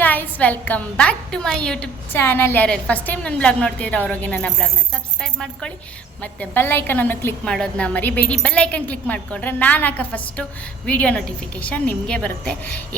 Guys, welcome back to my YouTube channel. ಯಾರ್ಯಾರು first time ನನ್ನ blog ನೋಡ್ತಿದ್ರೆ ಅವ್ರಿಗೆ ನನ್ನ ಬ್ಲಾಗ್ನ ಸಬ್ಸ್ಕ್ರೈಬ್ ಮಾಡ್ಕೊಳ್ಳಿ ಮತ್ತು ಬೆಲ್ಲೈಕನನ್ನು ಕ್ಲಿಕ್ ಮಾಡೋದನ್ನ ಮರಿಬೇಡಿ. ಬೆಲ್ಲೈಕನ್ ಕ್ಲಿಕ್ ಮಾಡಿಕೊಂಡ್ರೆ ನಾನು ಹಾಕೋ ಫಸ್ಟು ವೀಡಿಯೋ ನೋಟಿಫಿಕೇಷನ್ ನಿಮಗೆ ಬರುತ್ತೆ.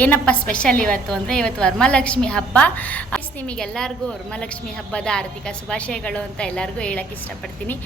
ಏನಪ್ಪ ಸ್ಪೆಷಲ್ ಇವತ್ತು ಅಂದರೆ, ಇವತ್ತು ವರಮಹಾಲಕ್ಷ್ಮಿ ಹಬ್ಬ. ನಿಮಗೆಲ್ಲರಿಗೂ ವರಮಹಾಲಕ್ಷ್ಮಿ ಹಬ್ಬದ ಆರ್ಥಿಕ ಶುಭಾಶಯಗಳು ಅಂತ ಎಲ್ಲರಿಗೂ ಹೇಳೋಕ್ಕೆ ಇಷ್ಟಪಡ್ತೀನಿ.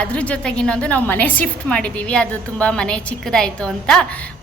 ಅದ್ರ ಜೊತೆಗೆ ಇನ್ನೊಂದು, ನಾವು ಮನೆ ಶಿಫ್ಟ್ ಮಾಡಿದ್ದೀವಿ. ಅದು ತುಂಬ ಮನೆ ಚಿಕ್ಕದಾಯಿತು ಅಂತ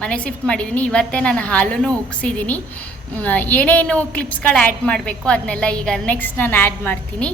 ಮನೆ ಶಿಫ್ಟ್ ಮಾಡಿದ್ದೀನಿ. ಇವತ್ತೇ ನಾನು ಹಾಲೂ ಉಗ್ಸಿದ್ದೀನಿ. ಏನೇನು ಕ್ಲಿಪ್ಸ್ಗಳು ಆ್ಯಡ್ ಮಾಡಬೇಕು ಅದನ್ನೆಲ್ಲ ಈಗ ನೆಕ್ಸ್ಟ್ ನಾನು ಆ್ಯಡ್ ಮಾಡ್ತೀನಿ,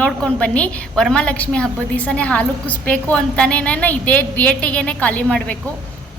ನೋಡ್ಕೊಂಡು ಬನ್ನಿ. ವರಮಹಾಲಕ್ಷ್ಮಿ ಹಬ್ಬದ ದಿವಸನೇ ಹಾಲು ಕುಸ್ಬೇಕು ಅಂತಲೇ ಇದೇ ಡೇಟಿಗೆ ಖಾಲಿ ಮಾಡಬೇಕು,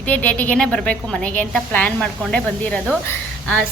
ಇದೇ ಡೇಟಿಗೆ ಬರಬೇಕು ಮನೆಗೆ ಅಂತ ಪ್ಲ್ಯಾನ್ ಮಾಡಿಕೊಂಡೇ ಬಂದಿರೋದು.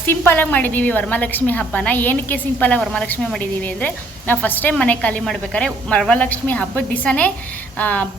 ಸಿಂಪಲಾಗಿ ಮಾಡಿದ್ದೀವಿ ವರಮಹಾಲಕ್ಷ್ಮಿ ಹಬ್ಬನ. ಏನಕ್ಕೆ ಸಿಂಪಲಾಗಿ ವರಮಹಾಲಕ್ಷ್ಮಿ ಮಾಡಿದ್ದೀವಿ ಅಂದರೆ, ನಾವು ಫಸ್ಟ್ ಟೈಮ್ ಮನೆ ಖಾಲಿ ಮಾಡ್ಬೇಕಾದ್ರೆ ವರಮಹಾಲಕ್ಷ್ಮಿ ಹಬ್ಬದ ದಿವಸನೇ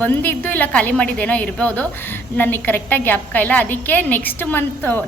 ಬಂದಿದ್ದು ಇಲ್ಲ ಖಾಲಿ ಮಾಡಿದ್ದೇನೋ ಇರ್ಬೋದು, ನನಗೆ ಕರೆಕ್ಟಾಗಿ ಜ್ಞಾಪಕ ಇಲ್ಲ. ಅದಕ್ಕೆ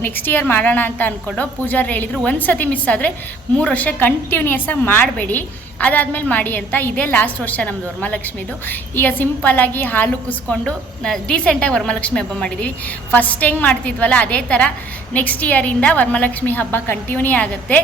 ನೆಕ್ಸ್ಟ್ ಇಯರ್ ಮಾಡೋಣ ಅಂತ ಅಂದ್ಕೊಂಡು ಪೂಜಾರಿ ಹೇಳಿದರು, ಒಂದು ಸತಿ ಮಿಸ್ ಆದರೆ 3 ವರ್ಷ ಕಂಟಿನ್ಯೂಯಸ್ಸಾಗಿ ಮಾಡಬೇಡಿ, ಅದಾದಮೇಲೆ ಮಾಡಿ ಅಂತ. ಇದೇ ಲಾಸ್ಟ್ ವರ್ಷ ನಮ್ಮದು ವರಮಹಾಲಕ್ಷ್ಮಿದು. ಈಗ ಸಿಂಪಲ್ಲಾಗಿ ಹಾಲು ಕುಸ್ಕೊಂಡು ಡೀಸೆಂಟಾಗಿ ವರಮಹಾಲಕ್ಷ್ಮಿ ಹಬ್ಬ ಮಾಡಿದ್ದೀವಿ. ಫಸ್ಟ್ ಹೆಂಗೆ ಮಾಡ್ತಿದ್ವಲ್ಲ ಅದೇ ಥರ ನೆಕ್ಸ್ಟ್ ಇಯರಿಂದ ವರಮಹಾಲಕ್ಷ್ಮಿ ಹಬ್ಬ ಕಂಟಿನ್ಯೂ ಆಗುತ್ತೆ.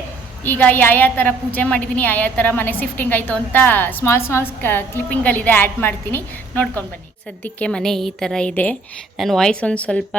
ಈಗ ಯಾವ ಥರ ಪೂಜೆ ಮಾಡಿದ್ದೀನಿ, ಯಾವ ಥರ ಮನೆ ಶಿಫ್ಟಿಂಗ್ ಆಯಿತು ಅಂತ ಸ್ಮಾಲ್ ಕ್ಲಿಪ್ಪಿಂಗ್ಗಳಿದೆ, ಆ್ಯಡ್ ಮಾಡ್ತೀನಿ, ನೋಡ್ಕೊಂಡು ಬನ್ನಿ. ಸದ್ಯಕ್ಕೆ ಮನೆ ಈ ಥರ ಇದೆ. ನನ್ನ ವಾಯ್ಸ್ ಒಂದು ಸ್ವಲ್ಪ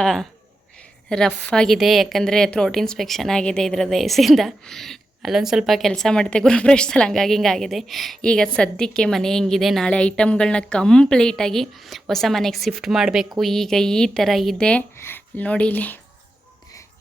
ರಫ್ ಆಗಿದೆ, ಯಾಕಂದರೆ ಥ್ರೋಟ್ ಇನ್ಸ್ಪೆಕ್ಷನ್ ಆಗಿದೆ ಇದರ ವಯಸ್ಸಿಂದ. ಅಲ್ಲೊಂದು ಸ್ವಲ್ಪ ಕೆಲಸ ಮಾಡುತ್ತೆ ಗೃಹಪ್ರವೇಶದಲ್ಲಿ, ಹಂಗಾಗಿ ಹಿಂಗಾಗಿದೆ. ಈಗ ಸದ್ಯಕ್ಕೆ ಮನೆ ಹೆಂಗಿದೆ, ನಾಳೆ ಐಟಮ್ಗಳನ್ನ ಕಂಪ್ಲೀಟಾಗಿ ಹೊಸ ಮನೆಗೆ ಶಿಫ್ಟ್ ಮಾಡಬೇಕು. ಈಗ ಈ ಥರ ಇದೆ ನೋಡಿ,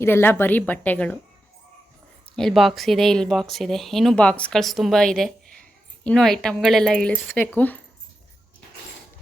ಇದೆಲ್ಲ ಬರೀ ಬಟ್ಟೆಗಳು. ಇಲ್ಲಿ ಬಾಕ್ಸ್ ಇದೆ, ಇಲ್ಲಿ ಬಾಕ್ಸ್ ಇದೆ, ಇನ್ನೂ ಬಾಕ್ಸ್ಗಳು ತುಂಬ ಇದೆ. ಇನ್ನೂ ಐಟಮ್ಗಳೆಲ್ಲ ಇಳಿಸ್ಬೇಕು,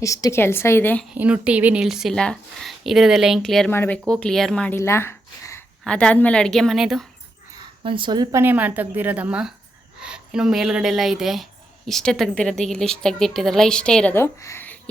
ಇಷ್ಟು ಕೆಲಸ ಇದೆ. ಇನ್ನೂ ಟಿ ವಿ ನಿಲ್ಲಿಸಿಲ್ಲ, ಇದರದೆಲ್ಲ ಹೆಂಗೆ ಕ್ಲಿಯರ್ ಮಾಡಬೇಕು, ಕ್ಲಿಯರ್ ಮಾಡಿಲ್ಲ. ಅದಾದಮೇಲೆ ಅಡುಗೆ ಮನೆದು ಒಂದು ಸ್ವಲ್ಪನೇ ಮಾಡಿ ತೆಗ್ದಿರೋದಮ್ಮ. ಇನ್ನು ಮೇಲ್ಗಡೆಲ್ಲ ಇದೆ, ಇಷ್ಟೇ ತೆಗ್ದಿರೋದು. ಈಗ ಇಲ್ಲಿ ಇಷ್ಟು ತೆಗ್ದಿಟ್ಟಿದ್ರಲ್ಲ, ಇಷ್ಟೇ ಇರೋದು.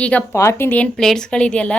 ಈಗ ಪಾಟಿಂದ ಏನು ಪ್ಲೇಟ್ಸ್ಗಳಿದೆಯಲ್ಲ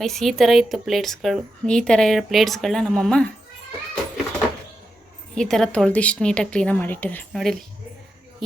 ವಯಸ್ಸು, ಈ ಥರ ಇತ್ತು ಪ್ಲೇಟ್ಸ್ಗಳು. ಈ ಥರ ಇರೋ ಪ್ಲೇಟ್ಸ್ಗಳನ್ನ ನಮ್ಮಮ್ಮ ಈ ಥರ ತೊಳೆದಿಷ್ಟು ನೀಟಾಗಿ ಕ್ಲೀನಾಗಿ ಮಾಡಿಟ್ಟಿದ್ದಾರೆ ನೋಡಿಲಿ.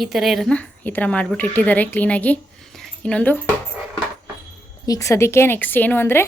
ಈ ಥರ ಇರೋದನ್ನ ಈ ಥರ ಮಾಡಿಬಿಟ್ಟು ಇಟ್ಟಿದ್ದಾರೆ ಕ್ಲೀನಾಗಿ. ಇನ್ನೊಂದು ಈಗ ಸದ್ಯಕ್ಕೆ ನೆಕ್ಸ್ಟ್ ಏನು ಅಂದರೆ,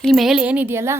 ಇಲ್ಲಿ ಮೇಲೆ ಏನಿದೆಯಲ್ಲ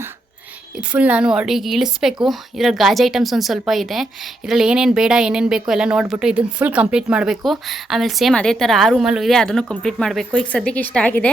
ಇದು ಫುಲ್ ನಾನು ಅಡುಗೆ ಇಳಿಸ್ಬೇಕು. ಇದರಲ್ಲಿ ಗಾಜು ಐಟಮ್ಸ್ ಒಂದು ಸ್ವಲ್ಪ ಇದೆ, ಇದರಲ್ಲಿ ಏನೇನು ಬೇಡ ಏನೇನು ಬೇಕು ಎಲ್ಲ ನೋಡಿಬಿಟ್ಟು ಇದನ್ನು ಫುಲ್ ಕಂಪ್ಲೀಟ್ ಮಾಡಬೇಕು. ಆಮೇಲೆ ಸೇಮ್ ಅದೇ ಥರ ಆ ರೂಮಲ್ಲೂ ಇದೆ, ಅದನ್ನು ಕಂಪ್ಲೀಟ್ ಮಾಡಬೇಕು. ಈಗ ಸದ್ಯಕ್ಕೆ ಇಷ್ಟ ಆಗಿದೆ.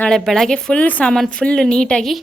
ನಾಳೆ ಬೆಳಗ್ಗೆ ಫುಲ್ ಸಾಮಾನು ಫುಲ್ ನೀಟಾಗಿ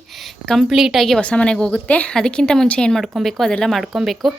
ಕಂಪ್ಲೀಟಾಗಿ ಹೊಸ ಮನೆಗೆ ಹೋಗುತ್ತೆ. ಅದಕ್ಕಿಂತ ಮುಂಚೆ ಏನು ಮಾಡ್ಕೊಬೇಕು ಅದೆಲ್ಲ ಮಾಡ್ಕೊಬೇಕು.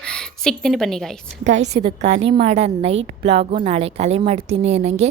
ಸಿಗ್ತೀನಿ ಬನ್ನಿ ಗಾಯ್ಸ್. ಇದು ಖಾಲಿ ಮಾಡೋ ನೈಟ್ ಬ್ಲಾಗು, ನಾಳೆ ಖಾಲಿ ಮಾಡ್ತೀನಿ ನನಗೆ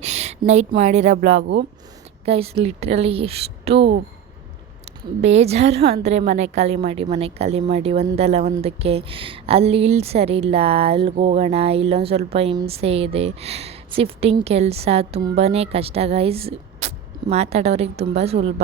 ನೈಟ್ ಮಾಡಿರೋ ಬ್ಲಾಗು ಗಾಯ್ಸ್. ಲಿಟ್ರಲಿ ಎಷ್ಟು ಬೇಜಾರು ಅಂದರೆ, ಮನೆ ಖಾಲಿ ಮಾಡಿ ಒಂದಲ್ಲ ಒಂದಕ್ಕೆ ಅಲ್ಲಿ ಇಲ್ಲಿ ಸರಿ ಇಲ್ಲ, ಅಲ್ಲಿಗೆ ಹೋಗೋಣ, ಇಲ್ಲೊಂದು ಸ್ವಲ್ಪ ಹಿಂಸೆ ಇದೆ. ಶಿಫ್ಟಿಂಗ್ ಕೆಲಸ ತುಂಬಾ ಕಷ್ಟ ಗೈಸ್. ಮಾತಾಡೋರಿಗೆ ತುಂಬ ಸುಲಭ,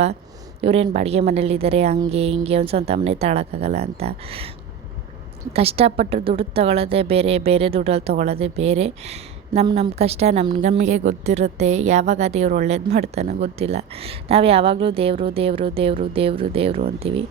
ಇವರೇನು ಬಾಡಿಗೆ ಮನೇಲಿದ್ದಾರೆ ಹಂಗೆ ಹಿಂಗೆ ಒಂದು ಸ್ವಂತ ಮನೆ ತಗೊಳಕ್ಕಾಗಲ್ಲ ಅಂತ. ಕಷ್ಟಪಟ್ಟು ದುಡ್ಡು ತೊಗೊಳ್ಳೋದೇ ಬೇರೆ, ಬೇರೆ ದುಡ್ಡಲ್ಲಿ ತೊಗೊಳ್ಳೋದೇ ಬೇರೆ. ನಮ್ಮ ಕಷ್ಟ ನಮಗೆ ಗೊತ್ತಿರುತ್ತೆ. ಯಾವಾಗ ದೇವ್ರು ಒಳ್ಳೇದು ಮಾಡ್ತಾನೋ ಗೊತ್ತಿಲ್ಲ. ನಾವು ಯಾವಾಗಲೂ ದೇವರು ಅಂತೀವಿ.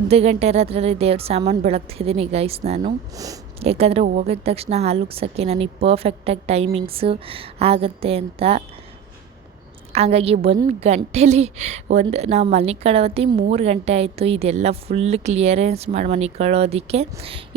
1 ಗಂಟೆ ರಾತ್ರಿಯಲ್ಲಿ ದೇವ್ರ ಸಾಮಾನು ಬೆಳಗ್ತಿದ್ದೀನಿ ಗೈಸ್ ನಾನು. ಯಾಕಂದರೆ ಹೋಗಿದ ತಕ್ಷಣ ಹಾಲು ಉಗ್ಸೋಕ್ಕೆ ನನಗೆ ಪರ್ಫೆಕ್ಟಾಗಿ ಟೈಮಿಂಗ್ಸು ಆಗುತ್ತೆ ಅಂತ. ಹಾಗಾಗಿ 1 ಗಂಟೇಲಿ ನಾವು ಮನೆ ಕಳೋತಿ 3 ಗಂಟೆ ಆಯಿತು. ಇದೆಲ್ಲ ಫುಲ್ ಕ್ಲಿಯರೆನ್ಸ್ ಮಾಡಿ ಮನೆ ಕಳೋದಕ್ಕೆ.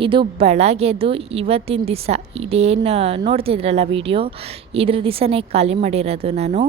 ಇದು ಬೆಳಗ್ಗೆದು ಇವತ್ತಿನ ದಿವಸ ಇದೇನು ನೋಡ್ತಿದ್ರಲ್ಲ ವಿಡಿಯೋ, ಇದ್ರ ದಿವಸನೇ ಖಾಲಿ ಮಾಡಿರೋದು ನಾನು.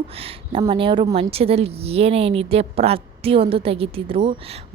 ನಮ್ಮ ಮನೆಯವರು ಮಂಚದಲ್ಲಿ ಏನೇನಿದೆ ಪ್ರತಿಯೊಂದು ತೆಗಿತಿದ್ರು.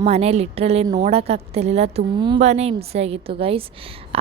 ಮನೆ ಲಿಟ್ರಲಿ ನೋಡೋಕ್ಕಾಗ್ತಿರ್ಲಿಲ್ಲ, ತುಂಬಾ ಹಿಂಸೆ ಆಗಿತ್ತು ಗೈಸ್.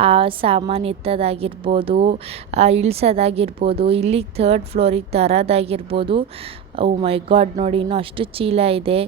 ಆ ಸಾಮಾನು ಎತ್ತೋದಾಗಿರ್ಬೋದು, ಇಳಿಸೋದಾಗಿರ್ಬೋದು, ಇಲ್ಲಿಗೆ 3rd ಫ್ಲೋರಿಗೆ ತರೋದಾಗಿರ್ಬೋದು. ಓ ಮೈ ಗಾಡ್, ನೋಡಿ ಇನ್ನೂ ಅಷ್ಟು ಚೀಲ ಇದೆ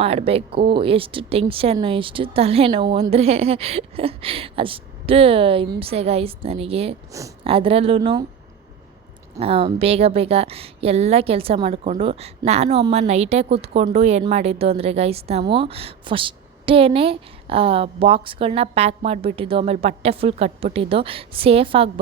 ಮಾಡಬೇಕು. ಎಷ್ಟು ಟೆನ್ಷನ್ನು, ಎಷ್ಟು ತಲೆನೋವು ಅಂದರೆ ಅಷ್ಟು ಹಿಂಸೆ ಗೈಸ್ ನನಗೆ. ಅದರಲ್ಲೂ ಬೇಗ ಎಲ್ಲ ಕೆಲಸ ಮಾಡಿಕೊಂಡು, ನಾನು ಅಮ್ಮ ನೈಟೇ ಕೂತ್ಕೊಂಡು ಏನು ಮಾಡಿದ್ದು ಅಂದರೆ ಗೈಸ್, ನಾವು ಫಸ್ಟೇ ಬಾಕ್ಸ್ಗಳನ್ನ ಪ್ಯಾಕ್ ಮಾಡಿಬಿಟ್ಟಿದ್ದು. ಆಮೇಲೆ ಬಟ್ಟೆ ಫುಲ್ ಕಟ್ಬಿಟ್ಟಿದ್ದು, ಸೇಫಾಗಿ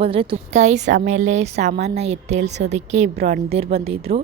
ಬಂದರೆ ಗೈಸ್. ಆಮೇಲೆ ಸಾಮಾನ ಎತ್ತೇಳ್ಸೋದಕ್ಕೆ 2 ಅಣ್ಣದಿರು ಬಂದಿದ್ದರು,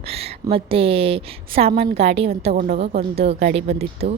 ಮತ್ತು ಸಾಮಾನು ಗಾಡಿ ತೊಗೊಂಡೋಗೋಕೆ ಒಂದು ಗಾಡಿ ಬಂದಿತ್ತು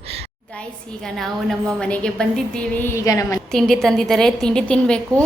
ಗೈಸ್. ಈಗ ನಾವು ನಮ್ಮ ಮನೆಗೆ ಬಂದಿದ್ದೀವಿ. ಈಗ ನಮ್ಮ ತಿಂಡಿ ತಂದಿದ್ದಾರೆ, ತಿಂಡಿ ತಿನ್ನಬೇಕು.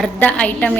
ಅರ್ಧ ಐಟಮ್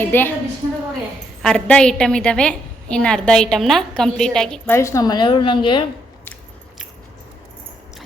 ಇದ್ದಾವೆ, ಇನ್ನು ಅರ್ಧ ಐಟಮ್ನ ಕಂಪ್ಲೀಟಾಗಿ ಗೈಸ್. ನಮ್ಮ ಮನೆಯವರು ನನಗೆ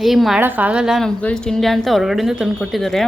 ಈಗ ಮಾಡೋಕ್ಕಾಗಲ್ಲ, ನಮ್ಮ ಕೈಲಿ ತಿಂಡಿ ಅಂತ ಹೊರಗಡೆಯಿಂದ ತಂದು ಕೊಟ್ಟಿದ್ದಾರೆ.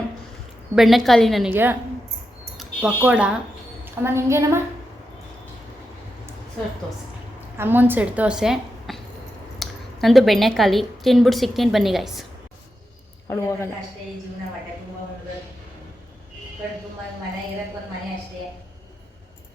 ಬೆಣ್ಣೆಕಾಲಿ ನನಗೆ ಪಕೋಡ. ಅಮ್ಮ ನಿಂಗೇನಮ್ಮ? ಸೆಟ್ ದೋಸೆ. ಅಮ್ಮೊಂದು ಸೆಟ್ ದೋಸೆ, ನಂದು ಬೆಣ್ಣೆಕಾಲಿ. ತಿನ್ಬಿಟ್ಟು ಸಿಗ್ತೀನಿ ಬನ್ನಿ ಗೈಸ್. ಅವಳು ಹೋಗಲ್ಲ ಅಷ್ಟೇ. ಜೀವನ ಹೊಟ್ಟೆ ತುಂಬ ಕಣ್ಣು ತುಂಬ ಮನೆ ಇರೋಕ್ಕೆ ಒಂದು ಮನೆ ಅಷ್ಟೇ.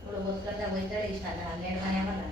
ಅವಳು ಓದ್ಕೊಂಡ ಹೋಯ್ತಾಳೆ. ಇಷ್ಟ ಅಲ್ಲ 12 ಮನೆ ಆಗಲ್ಲ.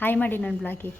ಹಾಯ್ ಮಾಡಿ ನನ್ನ ಬ್ಲಾಗಿ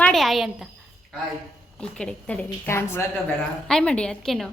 ಮಾಡಿ ಹಾಯ್ ಅಂತ. ಈ ಕಡೆ ತಡೀರಿ ಕಾಣಿಸ್ ಹಾಯ್ ಮಾಡಿ. ಅದಕ್ಕೇನು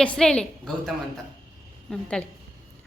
ಹೆಸ್ರು ಹೇಳಿ? ಗೌತಮ್ ಅಂತ. ತಳಿ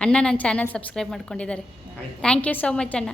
ಅಣ್ಣ ನನ್ನ ಚಾನಲ್ ಸಬ್ಸ್ಕ್ರೈಬ್ ಮಾಡ್ಕೊಂಡಿದ್ದಾರೆ. ಥ್ಯಾಂಕ್ ಯು ಸೋ ಮಚ್ ಅಣ್ಣ.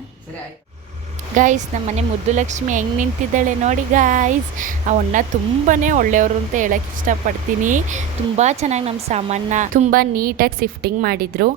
ಗಾಯ್ಸ್, ನಮ್ಮ ಮನೆ ಮುದ್ದು ಲಕ್ಷ್ಮಿ ಹೆಂಗೆ ನಿಂತಿದ್ದಾಳೆ ನೋಡಿ ಗಾಯ್ಸ್. ಆ ಅಣ್ಣ ತುಂಬಾ ಒಳ್ಳೆಯವರು ಅಂತ ಹೇಳೋಕ್ಕೆ ಇಷ್ಟಪಡ್ತೀನಿ. ತುಂಬ ಚೆನ್ನಾಗಿ ನಮ್ಮ ಸಾಮಾನ ತುಂಬ ನೀಟಾಗಿ ಶಿಫ್ಟಿಂಗ್ ಮಾಡಿದರು.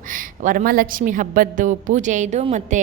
ವರಮಹಾಲಕ್ಷ್ಮಿ ಹಬ್ಬದ್ದು ಪೂಜೆ ಇದು, ಮತ್ತು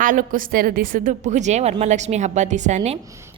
ಹಾಲು ಕುಸ್ತಿರೋ ದಿವಸದ್ದು ಪೂಜೆ. ವರಮಹಾಲಕ್ಷ್ಮಿ ಹಬ್ಬದ ದಿವಸನೇ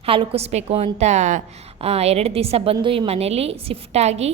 ಹಾಲು ಕುಸ್ಬೇಕು ಅಂತ 2 ದಿವಸ ಬಂದು ಈ ಮನೇಲಿ ಶಿಫ್ಟಾಗಿ,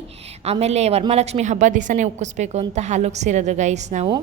ಆಮೇಲೆ ವರಮಹಾಲಕ್ಷ್ಮಿ ಹಬ್ಬದ ದಿವಸನೇ ಉಕ್ಕಿಸ್ಬೇಕು ಅಂತ ಹಾಲು ಕುಸಿರೋದು ಗೈಸ್ ನಾವು.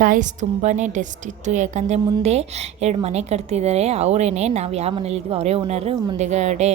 ಗಾಯ್ಸ್ ತುಂಬಾ ಡಸ್ಟ್ ಇತ್ತು, ಯಾಕಂದರೆ ಮುಂದೆ 2 ಮನೆ ಕಟ್ತಿದ್ದಾರೆ. ಅವರೇನೆ, ನಾವು ಯಾವ ಮನೇಲಿದ್ವಿ ಅವರೇ ಓನರು, ಮುಂದೆಗಡೆ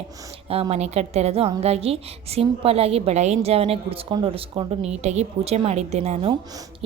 ಮನೆ ಕಟ್ತಾ ಇರೋದು. ಹಂಗಾಗಿ ಸಿಂಪಲ್ಲಾಗಿ ಬೆಳಗಿನ ಜಾವನೇ ಗುಡಿಸ್ಕೊಂಡು ಒರೆಸ್ಕೊಂಡು ನೀಟಾಗಿ ಪೂಜೆ ಮಾಡಿದ್ದೆ ನಾನು.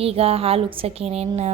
ಈಗ ಹಾಲು ಉಗ್ಸೋಕೆ ಏನೇನು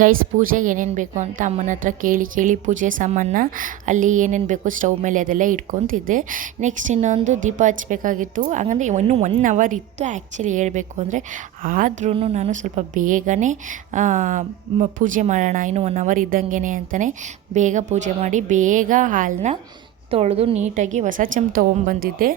ಗೈಸ್, ಪೂಜೆಗೆ ಏನೇನು ಬೇಕು ಅಂತ ಅಮ್ಮನ ಹತ್ರ ಕೇಳಿ ಪೂಜೆ ಸಾಮಾನ ಅಲ್ಲಿ ಏನೇನು ಬೇಕು ಸ್ಟವ್ ಮೇಲೆ ಅದೆಲ್ಲ ಇಟ್ಕೊತಿದ್ದೆ. ನೆಕ್ಸ್ಟ್ ಇನ್ನೊಂದು ದೀಪ ಹಚ್ಚಬೇಕಾಗಿತ್ತು. ಹಾಗಂದರೆ ಇನ್ನೂ 1 ಅವರ್ ಇತ್ತು ಆ್ಯಕ್ಚುಲಿ ಹೇಳಬೇಕು ಅಂದರೆ. ಆದ್ರೂ ನಾನು ಸ್ವಲ್ಪ ಬೇಗನೆ ಪೂಜೆ ಮಾಡೋಣ, ಇನ್ನೂ 1 ಅವರ್ ಇದ್ದಂಗೆ ಅಂತಲೇ ಬೇಗ ಪೂಜೆ ಮಾಡಿ ಬೇಗ ಹಾಲನ್ನ ತೊಳೆದು ನೀಟಾಗಿ ಹೊಸ ಚೆಂಬು ತೊಗೊಂಬಂದಿದ್ದೆ.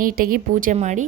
ನೀಟಾಗಿ ಪೂಜೆ ಮಾಡಿ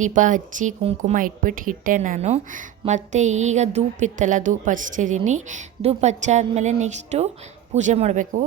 ದೀಪ ಹಚ್ಚಿ ಕುಂಕುಮ ಇಟ್ಬಿಟ್ಟು ಇಟ್ಟೆ ನಾನು. ಮತ್ತು ಈಗ ಧೂಪ ಇತ್ತಲ್ಲ, ಧೂಪ ಹಚ್ತಿದ್ದೀನಿ. ಧೂಪ ಹಚ್ಚಾದ್ಮೇಲೆ ನೆಕ್ಸ್ಟು ಪೂಜೆ ಮಾಡಬೇಕು.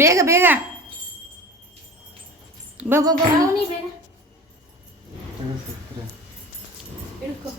ಬೇಗ ಬೇಗ ಬೇಗ ಇಳ್ಕೊ.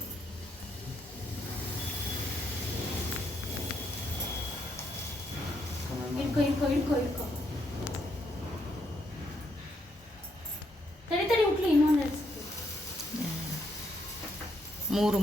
ತಡಿ ಉಟ್ಲಿ ಇನ್ನೊಂದು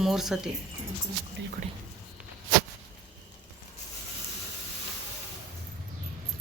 ಮೂರು ಸತಿ ಕೊಡಿ.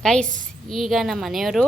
ಗೈಸ್, ಈಗ ನಮ್ಮ ಮನೆಯವರು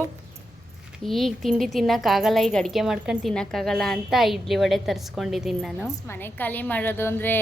ಈಗ ತಿಂಡಿ ತಿನ್ನೋಕ್ಕಾಗಲ್ಲ, ಈಗ ಅಡುಗೆ ಮಾಡ್ಕೊಂಡು ತಿನ್ನೋಕ್ಕಾಗಲ್ಲ ಅಂತ ಇಡ್ಲಿ ವಡೆ ತರಿಸ್ಕೊಂಡಿದ್ದೀನಿ ನಾನು. ಮನೆ ಖಾಲಿ ಮಾಡೋದು ಅಂದರೆ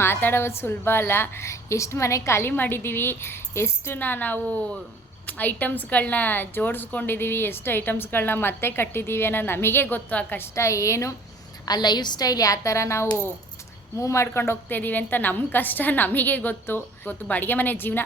ಮಾತಾಡೋದು ಸುಲಭ ಅಲ್ಲ. ಎಷ್ಟು ಮನೆ ಖಾಲಿ ಮಾಡಿದ್ದೀವಿ, ಎಷ್ಟು ನಾವು ಐಟಮ್ಸ್ಗಳನ್ನ ಜೋಡಿಸ್ಕೊಂಡಿದ್ದೀವಿ, ಎಷ್ಟು ಐಟಮ್ಸ್ಗಳನ್ನ ಮತ್ತೆ ಕಟ್ಟಿದ್ದೀವಿ ಅನ್ನೋದು ನಮಗೆ ಗೊತ್ತು. ಆ ಕಷ್ಟ ಏನು, ಆ ಲೈಫ್ ಸ್ಟೈಲ್ ಯಾವ ಥರ ನಾವು ಮೂವ್ ಮಾಡ್ಕೊಂಡು ಹೋಗ್ತಾಯಿದ್ದೀವಿ ಅಂತ ನಮ್ಮ ಕಷ್ಟ ನಮಗೆ ಗೊತ್ತು. ಬಾಡಿಗೆ ಮನೆ ಜೀವನ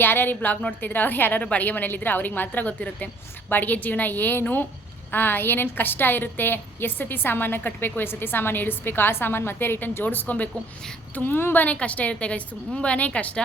ಯಾರ್ಯಾರು ಈ ಬ್ಲಾಗ್ ನೋಡ್ತಿದ್ರೆ ಅವ್ರು ಯಾರು ಬಾಡಿಗೆ ಮನೇಲಿದ್ದರೆ ಅವ್ರಿಗೆ ಮಾತ್ರ ಗೊತ್ತಿರುತ್ತೆ ಬಾಡಿಗೆ ಜೀವನ ಏನು, ಏನೇನು ಕಷ್ಟ ಇರುತ್ತೆ. ಎಷ್ಟು ಸತಿ ಸಾಮಾನು ಕಟ್ಟಬೇಕು, ಎಷ್ಟು ಸತಿ ಸಾಮಾನು ಇಳಿಸ್ಬೇಕು, ಆ ಸಾಮಾನು ಮತ್ತೆ ರಿಟರ್ನ್ ಜೋಡಿಸ್ಕೊಬೇಕು. ತುಂಬಾ ಕಷ್ಟ ಇರುತ್ತೆ ಗೈಸ್, ತುಂಬಾ ಕಷ್ಟ.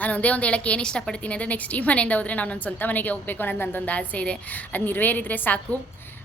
ನಾನು ಒಂದೇ ಒಂದು ಹೇಳೋಕ್ಕೆ ಏನು ಇಷ್ಟಪಡ್ತೀನಿ ಅಂದರೆ, ನೆಕ್ಸ್ಟ್ ಈ ಮನೆಯಿಂದ ಹೋದರೆ ನಾವು ನನ್ನ ಸ್ವಂತ ಮನೆಗೆ ಹೋಗಬೇಕು ಅನ್ನೋದು ನನ್ನದೊಂದು ಆಸೆ ಇದೆ. ಅದು ನೆರವೇರಿದರೆ ಸಾಕು.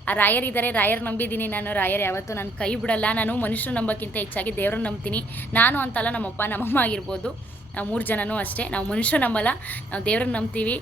ಆ ರಾಯರ್ ಇದ್ದಾರೆ, ರಾಯರ್ ನಂಬಿದ್ದೀನಿ ನಾನು. ರಾಯರ್ ಯಾವತ್ತೂ ನಾನು ಕೈ ಬಿಡಲ್ಲ. ನಾನು ಮನುಷ್ಯರು ನಂಬೋಕ್ಕಿಂತ ಹೆಚ್ಚಾಗಿ ದೇವ್ರನ್ನ ನಂಬ್ತೀನಿ. ನಾನು ಅಂತಲ್ಲ, ನಮ್ಮಪ್ಪ ನಮ್ಮಮ್ಮ ಆಗಿರ್ಬೋದು, ನಾವು 3 ಜನನೂ ಅಷ್ಟೇ. ನಾವು ಮನುಷ್ಯರು ನಂಬಲ್ಲ, ನಾವು ದೇವ್ರನ್ನ ನಂಬ್ತೀವಿ.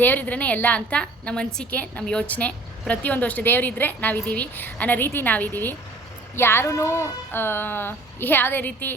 ದೇವರಿದ್ರೇ ಎಲ್ಲ ಅಂತ ನಮ್ಮ ಅನಿಸಿಕೆ, ನಮ್ಮ ಯೋಚನೆ. ಪ್ರತಿಯೊಂದು ಅಷ್ಟೇ, ದೇವರಿದ್ದರೆ ನಾವಿದ್ದೀವಿ ಅನ್ನೋ ರೀತಿ ನಾವಿದ್ದೀವಿ. ಯಾರೂ ಯಾವುದೇ ರೀತಿ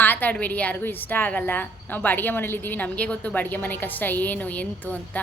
ಮಾತಾಡಬೇಡಿ, ಯಾರಿಗೂ ಇಷ್ಟ ಆಗಲ್ಲ. ನಾವು ಬಾಡಿಗೆ ಮನೇಲಿದ್ದೀವಿ, ನಮಗೆ ಗೊತ್ತು ಬಾಡಿಗೆ ಮನೆ ಕಷ್ಟ ಏನು ಎಂತು ಅಂತ.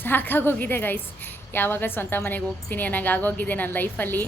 ಸಾಕಾಗೋಗಿದೆ ಗೈಸ್, ಯಾವಾಗ ಸ್ವಂತ ಮನೆಗೆ ಹೋಗ್ತೀನಿ ಅನ್ನಂಗೆ ಆಗೋಗಿದೆ ನನ್ನ ಲೈಫಲ್ಲಿ.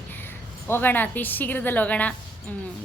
ಹೋಗೋಣ, ಅತಿ ಶೀಘ್ರದಲ್ಲಿ ಹೋಗೋಣ.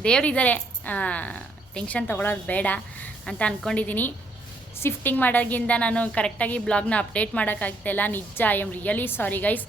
ದೇವರಿದ್ದಾರೆ, ಟೆನ್ಷನ್ ತೊಗೊಳೋದು ಬೇಡ ಅಂತ ಅಂದ್ಕೊಂಡಿದ್ದೀನಿ. ಶಿಫ್ಟಿಂಗ್ ಮಾಡೋದ್ರಿಂದ ನಾನು ಕರೆಕ್ಟಾಗಿ ಬ್ಲಾಗ್ನ ಅಪ್ಡೇಟ್ ಮಾಡೋಕ್ಕಾಗ್ತಾಯಿಲ್ಲ, ನಿಜ. I am really sorry guys.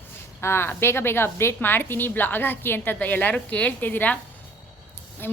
ಬೇಗ ಅಪ್ಡೇಟ್ ಮಾಡ್ತೀನಿ, ಬ್ಲಾಗ್ ಹಾಕಿ ಅಂತ ಎಲ್ಲರೂ ಕೇಳ್ತಿದ್ದೀರಾ.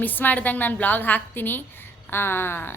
ಮಿಸ್ ಮಾಡ್ದಂಗೆ ನಾನು ಬ್ಲಾಗ್ ಹಾಕ್ತೀನಿ.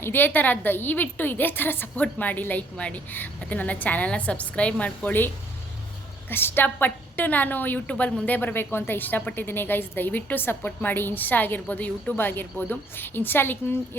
ಇದೇ ಥರ ದಯವಿಟ್ಟು ಇದೇ ಥರ ಸಪೋರ್ಟ್ ಮಾಡಿ, ಲೈಕ್ ಮಾಡಿ, ಮತ್ತು ನನ್ನ ಚಾನಲ್ನ ಸಬ್ಸ್ಕ್ರೈಬ್ ಮಾಡ್ಕೊಳ್ಳಿ. ಕಷ್ಟಪಟ್ಟು ನಾನು ಯೂಟ್ಯೂಬಲ್ಲಿ ಮುಂದೆ ಬರಬೇಕು ಅಂತ ಇಷ್ಟಪಟ್ಟಿದ್ದೀನಿ ಗೈಸ್. ದಯವಿಟ್ಟು ಸಪೋರ್ಟ್ ಮಾಡಿ. ಇನ್ಸ್ಟಾ ಆಗಿರ್ಬೋದು, ಯೂಟ್ಯೂಬ್ ಆಗಿರ್ಬೋದು. ಇನ್ಸ್ಟಾ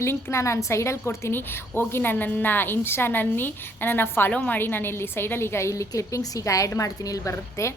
ಲಿಂಕ್ನ ನಾನು ಸೈಡಲ್ಲಿ ಕೊಡ್ತೀನಿ. ಹೋಗಿ ನನ್ನನ್ನು ಫಾಲೋ ಮಾಡಿ. ನಾನು ಇಲ್ಲಿ ಸೈಡಲ್ಲಿ ಇಲ್ಲಿ ಕ್ಲಿಪ್ಪಿಂಗ್ಸ್ ಈಗ ಆ್ಯಡ್ ಮಾಡ್ತೀನಿ, ಇಲ್ಲಿ ಬರುತ್ತೆ.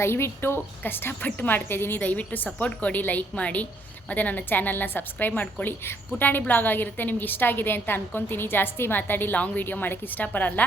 ದಯವಿಟ್ಟು ಕಷ್ಟಪಟ್ಟು ಮಾಡ್ತಾಯಿದ್ದೀನಿ. ದಯವಿಟ್ಟು ಸಪೋರ್ಟ್ ಕೊಡಿ, ಲೈಕ್ ಮಾಡಿ, ಮತ್ತು ನನ್ನ ಚಾನಲ್ನ ಸಬ್ಸ್ಕ್ರೈಬ್ ಮಾಡ್ಕೊಳ್ಳಿ. ಪುಟಾಣಿ ಬ್ಲಾಗ್ ಆಗಿರುತ್ತೆ, ನಿಮ್ಗೆ ಇಷ್ಟ ಆಗಿದೆ ಅಂತ ಅಂದ್ಕೊತೀನಿ. ಜಾಸ್ತಿ ಮಾತಾಡಿ ಲಾಂಗ್ ವೀಡಿಯೋ ಮಾಡೋಕ್ಕೆ ಇಷ್ಟಪಡಲ್ಲ.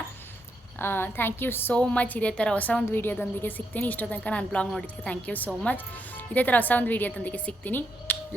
Thank you so much. ಇದೇ ಥರ ಹೊಸ ಒಂದು ವೀಡಿಯೋದೊಂದಿಗೆ ಸಿಗ್ತೀನಿ. ಇಷ್ಟೋ ತನಕ ನಾನು ಬ್ಲಾಗ್ ನೋಡಿದ್ದಕ್ಕೆ ಥ್ಯಾಂಕ್ ಯು ಸೋ ಮಚ್. ಇದೇ ಥರ ಹೊಸ ಒಂದು ವೀಡಿಯೋದೊಂದಿಗೆ ಸಿಗ್ತೀನಿ.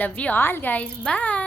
Love you all guys. Bye.